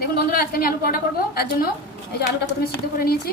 দেখুন বন্ধুরা, আজকে আমি আলু পরোটা করবো। তার জন্য এই যে আলুটা প্রথমে সিদ্ধ করে নিয়েছি।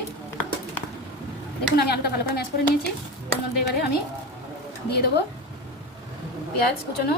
দেখুন আমি আলুটা ভালো করে ম্যাশ করে নিয়েছি। তার মধ্যে এবারে আমি দিয়ে দেবো পেঁয়াজ কুচানো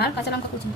আর কাঁচা লঙ্কা কুচি।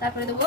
তারপরে দেবো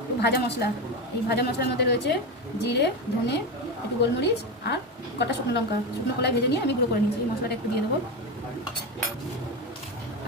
একটু ভাজা মশলা। এই ভাজা মশলার মধ্যে রয়েছে জিরে, ধনে, একটু গোলমরিচ আর কটা শুকনো লঙ্কা। শুকনো কলায় ভেজে নিয়ে আমি গুঁড়ো করে নিয়েছি। এই মশলাটা একটু দিয়ে দেবো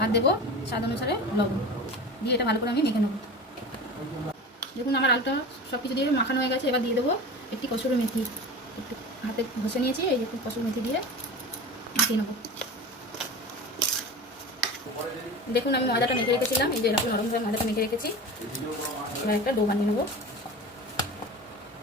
আর দেবো স্বাদ অনুসারে লবণ। দিয়ে এটা ভালো করে আমি মেখে নেবো। দেখুন আমার আলুটা সব কিছু দিয়ে মাখানো হয়ে গেছে। এবার দিয়ে দেবো একটি কসুরি মেথি। একটু হাতে ঘষে নিয়েছি, এই একটু কসুরি মেথি দিয়ে মাখিয়ে নেবো। দেখুন আমি ময়দাটা মেখে রেখেছিলাম, এই যে এরকম নরমভাবে ময়দাটা মেখে রেখেছি। এবার একটা ডো বানিয়ে নেবো।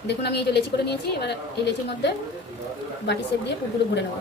দেখুন আমি এই যে লেচি করে নিয়েছি। এবার এই লেচির মধ্যে বাটি শেপ দিয়ে পুরগুলো ভরে নেবো।